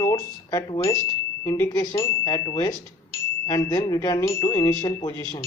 source at west, indication at west, and then returning to initial position.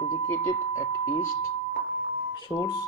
Indicated at east, source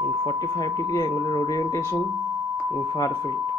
in 45-degree angular orientation in far field.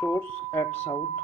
Source at south,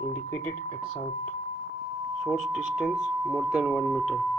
indicated at south. Source distance more than 1 meter.